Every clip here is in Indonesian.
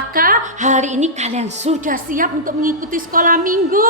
Apakah hari ini kalian sudah siap untuk mengikuti sekolah minggu?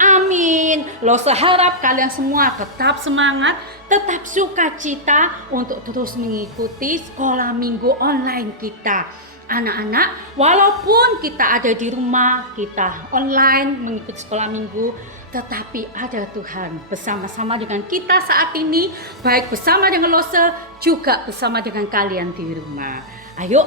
Amin. Lose harap kalian semua tetap semangat, tetap sukacita untuk terus mengikuti sekolah minggu online kita. Anak-anak, walaupun kita ada di rumah, kita online mengikuti sekolah minggu, tetapi ada Tuhan bersama-sama dengan kita saat ini, baik bersama dengan Lose, juga bersama dengan kalian di rumah. Ayo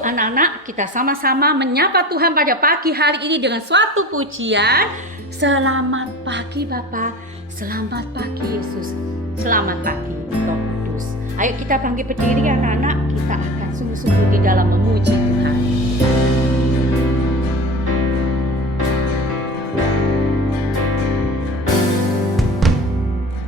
anak-anak, kita sama-sama menyapa Tuhan pada pagi hari ini dengan suatu pujian. Selamat pagi Bapa, selamat pagi Yesus, selamat pagi Roh Kudus. Ayo kita bangkit berdiri anak-anak, kita akan sungguh-sungguh di dalam memuji Tuhan.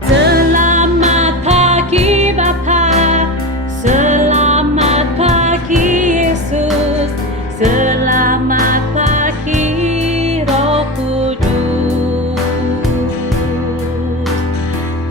Selamat pagi Bapa, selamat pagi Yesus, selamat pagi Roh Kudus.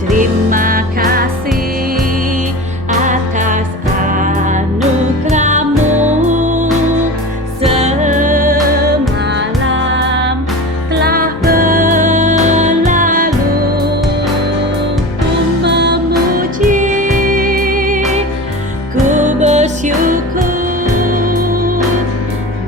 Terima kasih atas anugerah-Mu semalam telah berlalu. Ku memuji, ku bersyukur,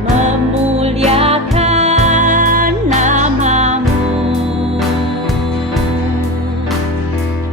memuliakan nama-Mu.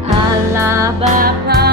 Allah Bapa,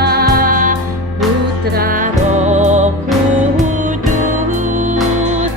Putra, Roh Kudus,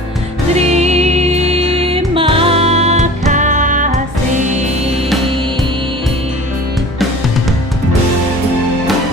terima kasih.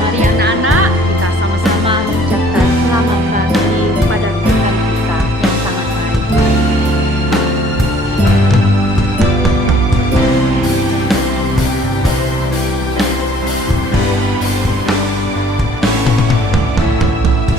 Mari anak-anak, kita sama-sama mengucapkan selamat pagi kepada Tuhan kita yang sangat baik.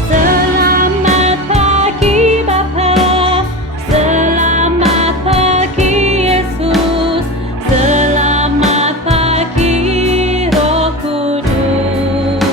Selamat pagi Bapa, selamat pagi Yesus, selamat pagi Roh Kudus.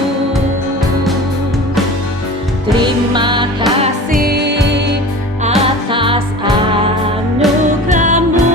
Terima kasih atas anugerah-Mu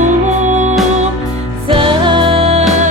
semalam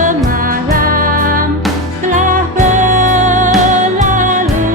telah berlalu.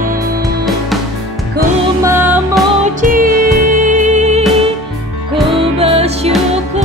Ku memuji, ku bersyukur,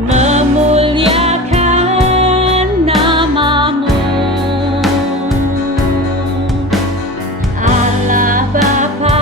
memuliakan nama-Mu. Allah Bapa,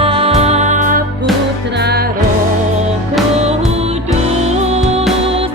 Putra, Roh Kudus,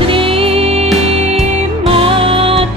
terima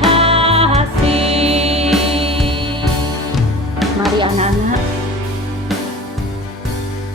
kasih. Mari anak-anak,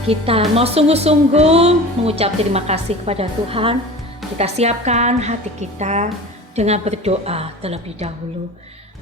kita mau sungguh-sungguh mengucap terima kasih kepada Tuhan. Kita siapkan hati kita dengan berdoa terlebih dahulu.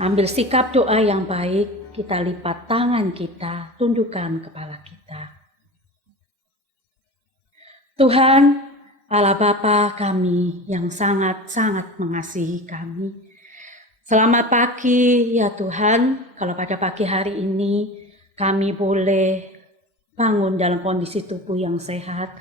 Ambil sikap doa yang baik, kita lipat tangan kita, tundukkan kepala kita. Tuhan, Allah Bapa kami yang sangat-sangat mengasihi kami. Selamat pagi ya Tuhan, kalau pada pagi hari ini kami boleh bangun dalam kondisi tubuh yang sehat,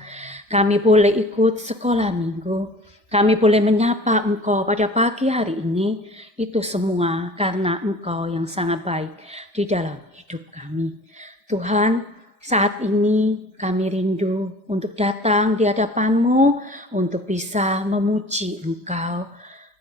kami boleh ikut sekolah minggu, kami boleh menyapa Engkau pada pagi hari ini, itu semua karena Engkau yang sangat baik di dalam hidup kami. Tuhan, saat ini kami rindu untuk datang di hadapan-Mu, untuk bisa memuji Engkau.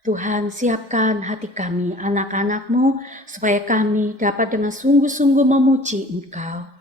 Tuhan, siapkan hati kami, anak-anak-Mu, supaya kami dapat dengan sungguh-sungguh memuji Engkau.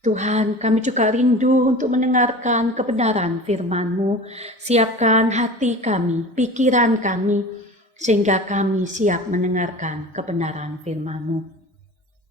Tuhan, kami juga rindu untuk mendengarkan kebenaran firman-Mu. Siapkan hati kami, pikiran kami, sehingga kami siap mendengarkan kebenaran firman-Mu.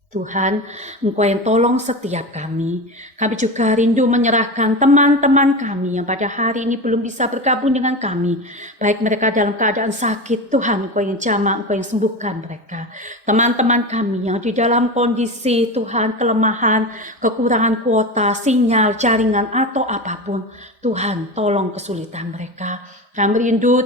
Tuhan, Engkau yang tolong setiap kami. Kami juga rindu menyerahkan teman-teman kami yang pada hari ini belum bisa bergabung dengan kami. Baik mereka dalam keadaan sakit, Tuhan Engkau yang jamah, Engkau yang sembuhkan mereka. Teman-teman kami yang di dalam kondisi Tuhan kelemahan, kekurangan kuota, sinyal, jaringan atau apapun. Tuhan tolong kesulitan mereka. Kami rindu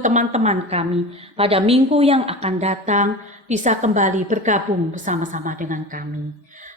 teman-teman kami pada minggu yang akan datang bisa kembali bergabung bersama-sama dengan kami.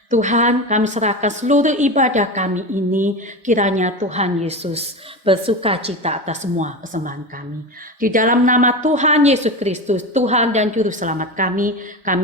Tuhan, kami serahkan seluruh ibadah kami ini, kiranya Tuhan Yesus bersuka cita atas semua persembahan kami. Di dalam nama Tuhan Yesus Kristus, Tuhan dan Juru Selamat kami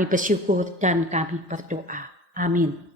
bersyukur dan kami berdoa. Amin.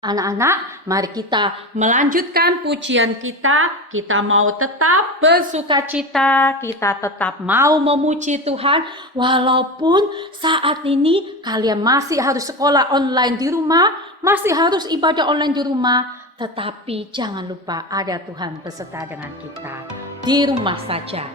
Anak-anak, mari kita melanjutkan pujian kita. Kita mau tetap bersuka cita, kita tetap mau memuji Tuhan. Walaupun saat ini kalian masih harus sekolah online di rumah, masih harus ibadah online di rumah. Tetapi jangan lupa ada Tuhan beserta dengan kita di rumah saja.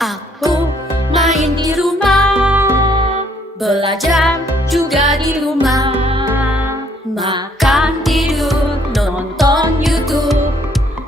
Aku main di rumah, belajar juga di rumah, makan, tidur, nonton YouTube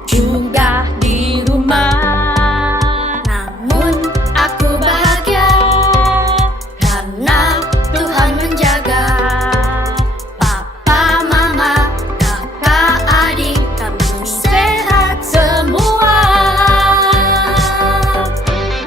juga di rumah. Namun aku bahagia karena Tuhan menjaga papa, mama, kakak, adik, kami sehat semua.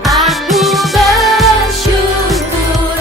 Aku bersyukur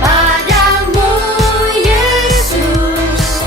padamu Yesus,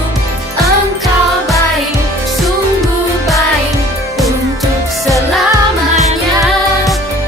Engkau baik, sungguh baik untuk selamanya.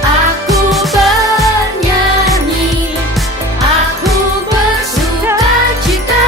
Aku bernyanyi, aku bersuka cita,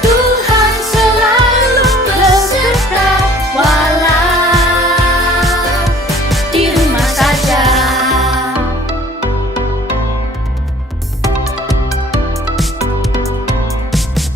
Tuhan selalu beserta walau di rumah saja.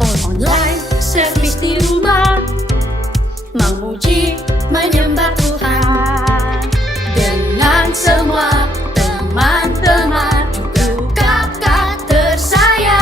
Online service di rumah, memuji, menyembah Tuhan dengan semua teman-teman, juga kakak tersayang.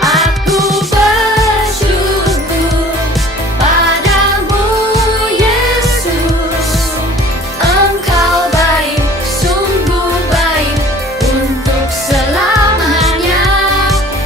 Aku bersyukur padamu Yesus, Engkau baik, sungguh baik untuk selamanya.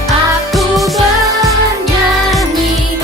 Aku bernyanyi,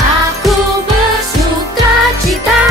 aku bersuka cita,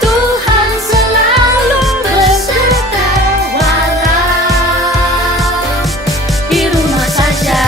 Tuhan selalu beserta walau di rumah saja.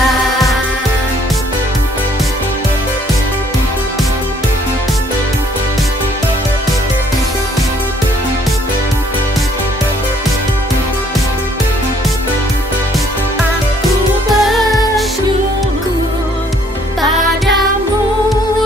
Aku bersyukur padamu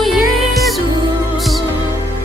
Yesus,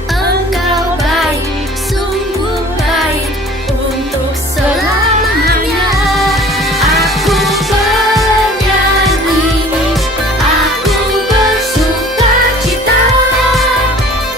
Engkau baik, sungguh baik untuk selamanya. Aku bernyanyi, aku bersuka cita,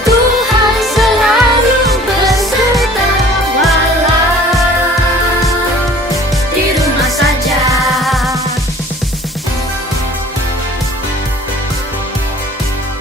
Tuhan selalu beserta walau di rumah saja.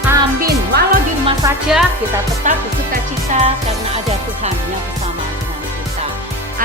Amin. Walau di rumah saja, kita tetap bersuka cita karena ada Tuhan yang bersama dengan kita.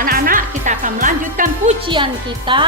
Anak-anak, kita akan melanjutkan pujian kita.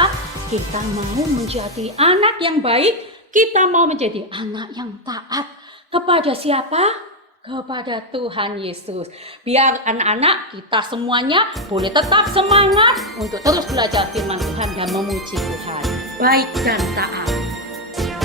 Kita mau menjadi anak yang baik, kita mau menjadi anak yang taat. Kepada siapa? Kepada Tuhan Yesus. Biar anak-anak kita semuanya boleh tetap semangat untuk terus belajar firman Tuhan dan memuji Tuhan. Baik dan taat.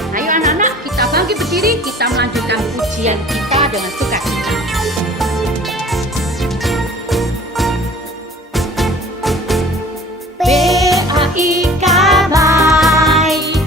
Ayo anak-anak, kita bangkit berdiri, kita melanjutkan pujian kita dengan sukacita. BAIK baik,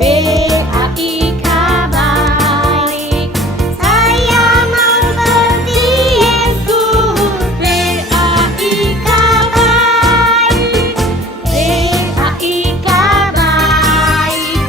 BAIK baik, saya mau seperti Yesus. BAIK baik, BAIK baik,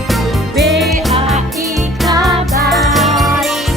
BAIK baik,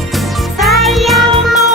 saya mau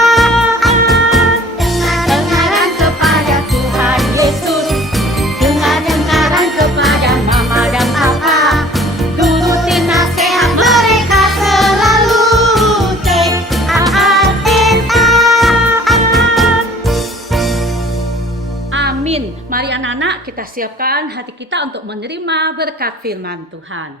kita siapkan hati kita untuk menerima berkat firman Tuhan.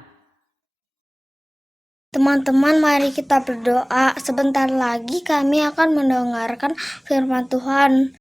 Teman-teman, mari kita berdoa. Sebentar lagi kami akan mendengarkan firman Tuhan.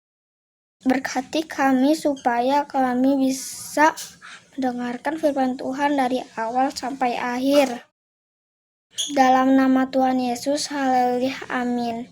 Berkati kami supaya kami bisa mendengarkan firman Tuhan dari awal sampai akhir. Dalam nama Tuhan Yesus, haleluya, amin.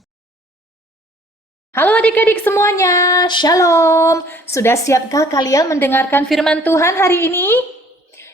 Halo adik-adik semuanya, Shalom. Sudah siapkah kalian mendengarkan firman Tuhan hari ini?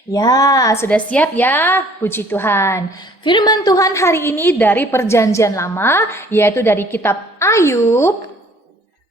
Ya, sudah siap ya, puji Tuhan. Firman Tuhan hari ini dari Perjanjian Lama, yaitu dari kitab Ayub.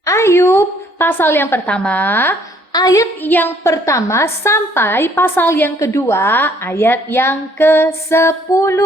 Ayub, pasal yang pertama, ayat yang pertama sampai pasal yang kedua, ayat yang ke-10.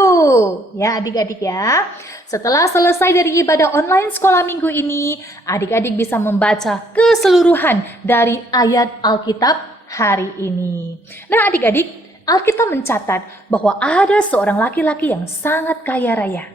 Ya adik-adik ya. Setelah selesai dari ibadah online sekolah minggu ini, adik-adik bisa membaca keseluruhan dari ayat Alkitab hari ini. Nah adik-adik, Alkitab mencatat bahwa ada seorang laki-laki yang sangat kaya raya.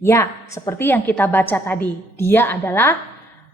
Ya, seperti yang kita baca tadi, dia adalah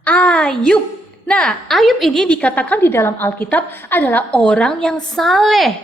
Ayub. Nah, Ayub ini dikatakan di dalam Alkitab adalah orang yang saleh,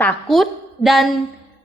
takut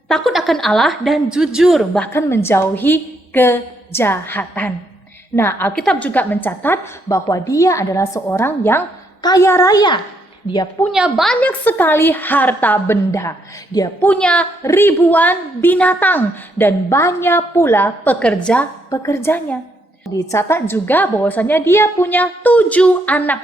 akan Allah dan jujur, bahkan menjauhi kejahatan. Nah, Alkitab juga mencatat bahwa dia adalah seorang yang kaya raya. Dia punya banyak sekali harta benda. Dia punya ribuan binatang dan banyak pula pekerja-pekerjanya. Dicatat juga bahwasanya dia punya 7 anak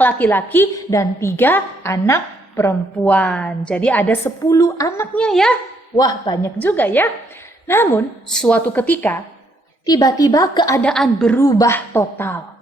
laki-laki dan 3 anak perempuan. Jadi ada 10 anaknya ya. Wah, banyak juga ya. Namun, suatu ketika tiba-tiba keadaan berubah total.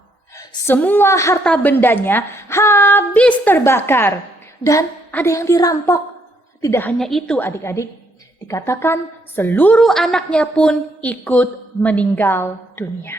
Semua harta bendanya habis terbakar dan ada yang dirampok. Tidak hanya itu adik-adik, dikatakan seluruh anaknya pun ikut meninggal dunia.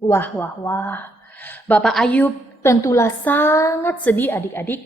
Wah. Bapak Ayub tentulah sangat sedih adik-adik.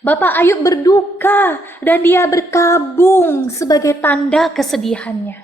Bapak Ayub berduka dan dia berkabung sebagai tanda kesedihannya.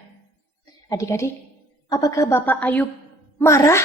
Adik-adik, apakah Bapak Ayub marah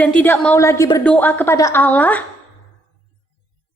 dan tidak mau lagi berdoa kepada Allah?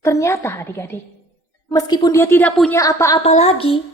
Ternyata adik-adik, meskipun dia tidak punya apa-apa lagi,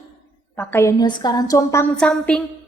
pakaiannya sekarang compang-camping,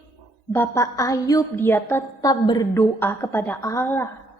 Bapak Ayub dia tetap berdoa kepada Allah.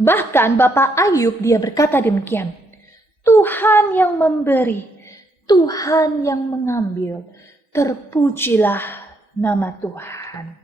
Bahkan Bapak Ayub dia berkata demikian, Tuhan yang memberi, Tuhan yang mengambil, terpujilah nama Tuhan.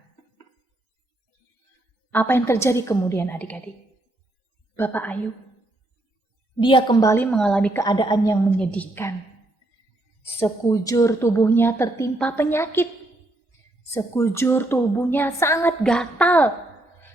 Apa yang terjadi kemudian adik-adik? Bapak Ayub, dia kembali mengalami keadaan yang menyedihkan. Sekujur tubuhnya tertimpa penyakit. Sekujur tubuhnya sangat gatal.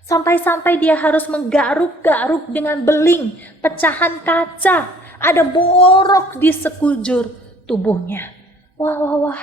Sampai-sampai dia harus menggaruk-garuk dengan beling, pecahan kaca. Ada borok di sekujur tubuhnya. Wah,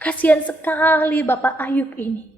kasihan sekali Bapak Ayub ini.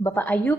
Bapak Ayub,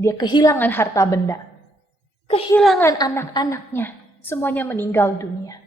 dia kehilangan harta benda. Kehilangan anak-anaknya, semuanya meninggal dunia.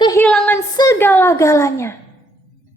Kehilangan segala-galanya.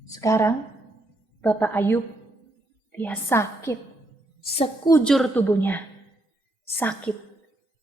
Sekarang Bapak Ayub, dia sakit. Sekujur tubuhnya sakit,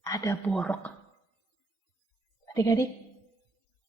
ada borok. Adik-adik,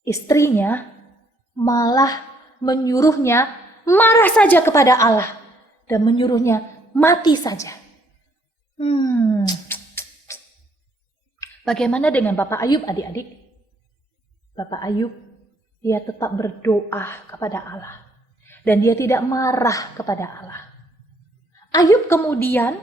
istrinya malah menyuruhnya marah saja kepada Allah dan menyuruhnya mati saja. Bagaimana dengan Bapak Ayub adik-adik? Bapak Ayub, dia tetap berdoa kepada Allah. Dan dia tidak marah kepada Allah. Ayub kemudian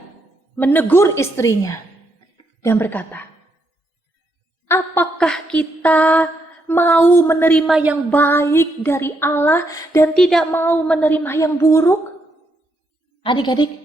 menegur istrinya dan berkata, apakah kita mau menerima yang baik dari Allah dan tidak mau menerima yang buruk? Adik-adik,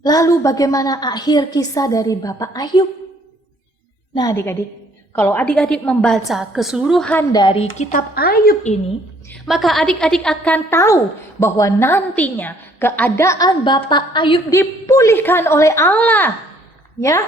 lalu bagaimana akhir kisah dari Bapak Ayub? Nah adik-adik, kalau adik-adik membaca keseluruhan dari kitab Ayub ini, maka adik-adik akan tahu bahwa nantinya keadaan Bapak Ayub dipulihkan oleh Allah. Ya,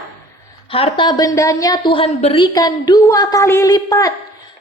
harta bendanya Tuhan berikan 2 kali lipat.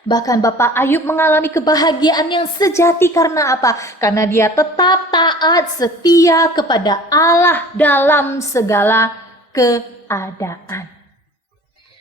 Bahkan Bapak Ayub mengalami kebahagiaan yang sejati karena apa? Karena dia tetap taat setia kepada Allah dalam segala keadaan.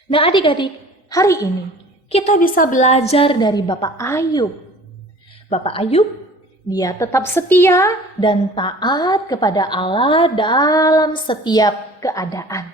Nah adik-adik, hari ini kita bisa belajar dari Bapak Ayub. Bapak Ayub, dia tetap setia dan taat kepada Allah dalam setiap keadaan.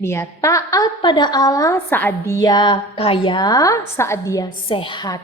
Dia taat pada Allah saat dia kaya, saat dia sehat.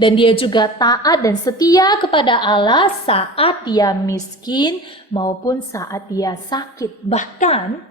Dan dia juga taat dan setia kepada Allah saat dia miskin maupun saat dia sakit. Bahkan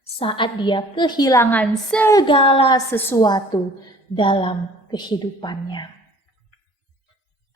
saat dia kehilangan segala sesuatu dalam kehidupannya.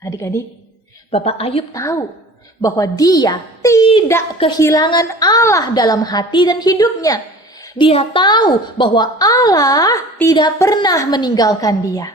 Adik-adik, Bapak Ayub tahu bahwa dia tidak kehilangan Allah dalam hati dan hidupnya. Dia tahu bahwa Allah tidak pernah meninggalkan dia.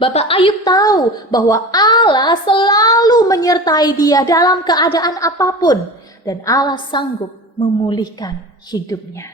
Bapak Ayub tahu bahwa Allah selalu menyertai dia dalam keadaan apapun dan Allah sanggup memulihkan hidupnya.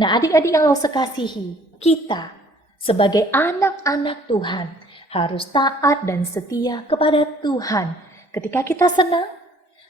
Nah, adik-adik yang Allah kasihi, kita sebagai anak-anak Tuhan harus taat dan setia kepada Tuhan. Ketika kita senang,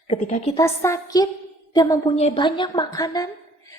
ketika kita sakit dan mempunyai banyak makanan,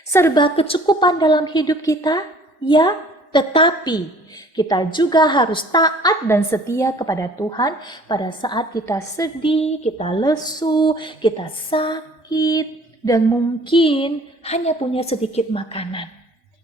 serba kecukupan dalam hidup kita, ya, tetapi kita juga harus taat dan setia kepada Tuhan pada saat kita sedih, kita lesu, kita sakit, dan mungkin hanya punya sedikit makanan.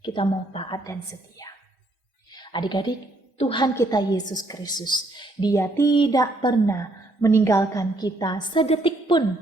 Kita mau taat dan setia. Adik-adik, Tuhan kita Yesus Kristus, Dia tidak pernah meninggalkan kita sedetik pun.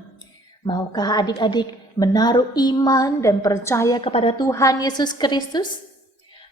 Maukah adik-adik menaruh iman dan percaya kepada Tuhan Yesus Kristus?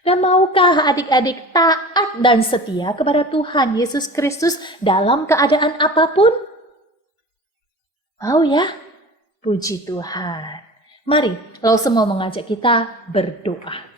Dan maukah adik-adik taat dan setia kepada Tuhan Yesus Kristus dalam keadaan apapun? Mau ya? Puji Tuhan. Mari, lalu semua mengajak kita berdoa.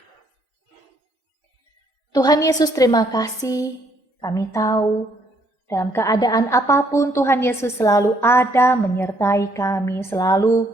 Tuhan Yesus, terima kasih. Kami tahu dalam keadaan apapun Tuhan Yesus selalu ada menyertai kami, selalu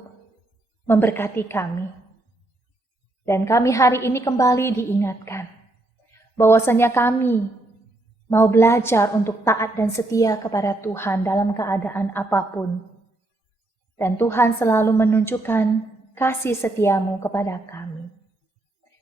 memberkati kami. Dan kami hari ini kembali diingatkan bahwasanya kami mau belajar untuk taat dan setia kepada Tuhan dalam keadaan apapun. Dan Tuhan selalu menunjukkan kasih setiamu kepada kami.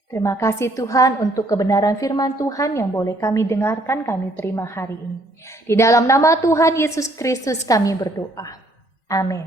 Terima kasih Tuhan untuk kebenaran firman Tuhan yang boleh kami dengarkan, kami terima hari ini. Di dalam nama Tuhan Yesus Kristus kami berdoa. Amin.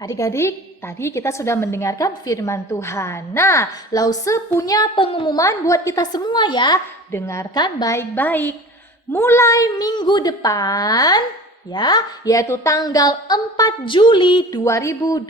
Adik-adik, tadi kita sudah mendengarkan firman Tuhan. Nah, Lause punya pengumuman buat kita semua ya. Dengarkan baik-baik. Mulai minggu depan, ya, yaitu tanggal 4 Juli 2021,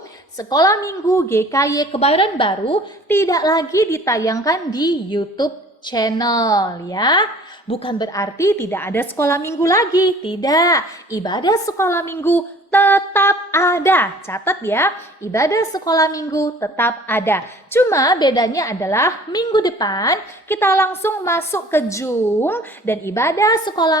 Sekolah Minggu GKY Kebayoran Baru tidak lagi ditayangkan di YouTube channel ya. Bukan berarti tidak ada sekolah minggu lagi, tidak. Ibadah sekolah minggu tetap ada. Catat ya, ibadah sekolah minggu tetap ada. Cuma bedanya adalah minggu depan kita langsung masuk ke Zoom dan ibadah sekolah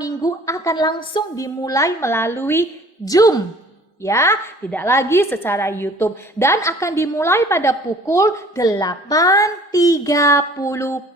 minggu akan langsung dimulai melalui Zoom. Ya, tidak lagi secara YouTube dan akan dimulai pada pukul 8.30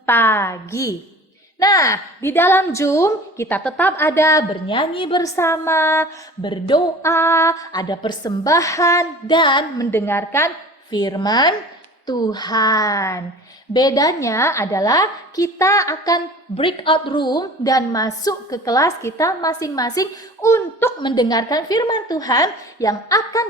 pagi. Nah, di dalam Zoom kita tetap ada bernyanyi bersama, berdoa, ada persembahan, dan mendengarkan firman Tuhan. Bedanya adalah kita akan breakout room dan masuk ke kelas kita masing-masing untuk mendengarkan firman Tuhan yang akan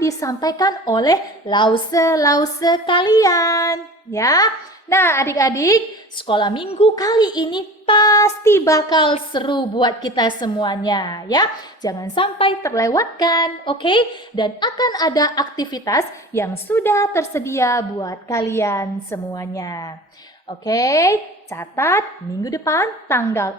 disampaikan oleh lause-lause kalian. Ya. Nah, adik-adik, sekolah minggu kali ini pasti bakal seru buat kita semuanya ya. Jangan sampai terlewatkan, oke? Dan akan ada aktivitas yang sudah tersedia buat kalian semuanya. Oke, catat minggu depan tanggal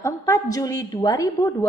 4 Juli 2021,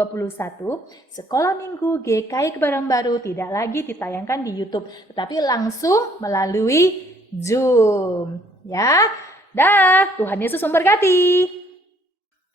Sekolah Minggu GKY Kebayoran Baru tidak lagi ditayangkan di YouTube, tetapi langsung melalui Zoom ya. Dah, Tuhan Yesus memberkati.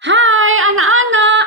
Hai anak-anak,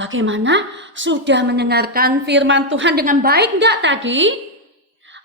bagaimana? Sudah mendengarkan firman Tuhan dengan baik enggak tadi?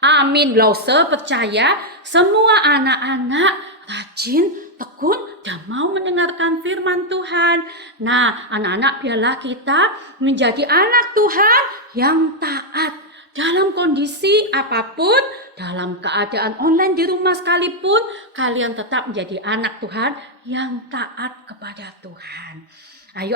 Amin, Lause percaya semua anak-anak rajin, tekun, dan mau mendengarkan firman Tuhan. Nah, anak-anak biarlah kita menjadi anak Tuhan yang taat. dalam kondisi apapun, dalam keadaan online di rumah sekalipun, kalian tetap menjadi anak Tuhan yang taat kepada Tuhan. Ayo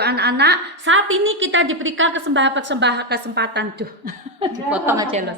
anak-anak, saat ini kita diberikan kesempatan tuh. Dipotong aja loh.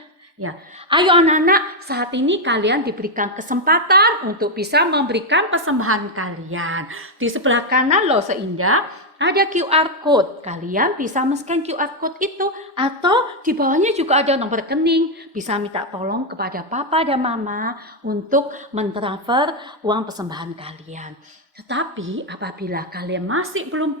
Ya, ayo anak-anak, saat ini kalian diberikan kesempatan untuk bisa memberikan persembahan kalian. Di sebelah kanan loh seindah ada QR code. Kalian bisa men-scan QR code itu atau di bawahnya juga ada nomor rekening. Bisa minta tolong kepada papa dan mama untuk mentransfer uang persembahan kalian. Tetapi apabila kalian masih belum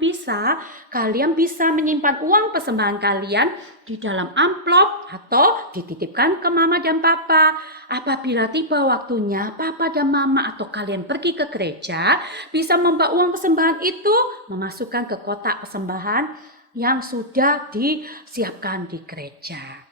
bisa, kalian bisa menyimpan uang persembahan kalian di dalam amplop atau dititipkan ke mama dan papa. Apabila tiba waktunya papa dan mama atau kalian pergi ke gereja, bisa membawa uang persembahan itu memasukkan ke kotak persembahan yang sudah disiapkan di gereja.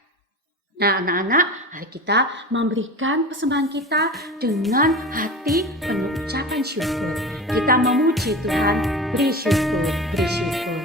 Nah anak-anak, mari kita memberikan persembahan kita dengan hati penuh ucapan syukur. Kita memuji Tuhan, beri syukur, beri syukur.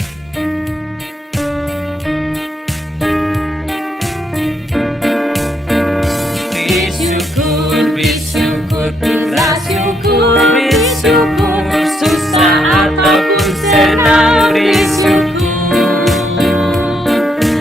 Beri syukur, beri syukur, bersyukur, beri syukur, susah ataupun senang, beri syukur.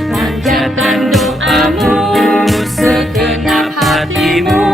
Panjatkan doamu, segenap hatimu,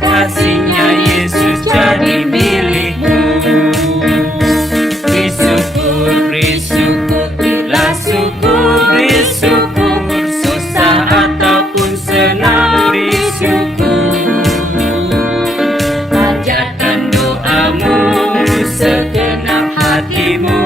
kasihnya Yesus jadi milikmu. Beri syukur, beri syukur, berilah syukur, beri syukur, susah ataupun senang, beri syukur. Panjatkan doamu, segenap hatimu,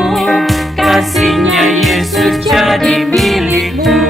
kasihnya Yesus jadi milikmu.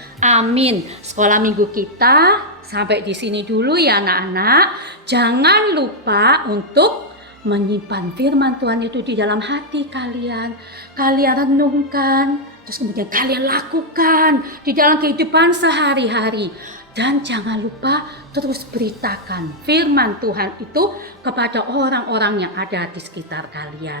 Amin. Sekolah minggu kita sampai di sini dulu ya anak-anak. Jangan lupa untuk menyimpan firman Tuhan itu di dalam hati kalian. Kalian renungkan, terus kemudian kalian lakukan di dalam kehidupan sehari-hari. Dan jangan lupa terus beritakan firman Tuhan itu kepada orang-orang yang ada di sekitar kalian.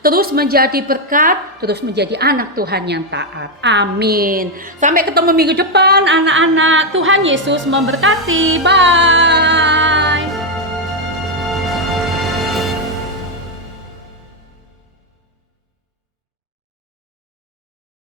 Terus menjadi berkat, terus menjadi anak Tuhan yang taat. Amin. Sampai ketemu minggu depan anak-anak. Tuhan Yesus memberkati. Bye.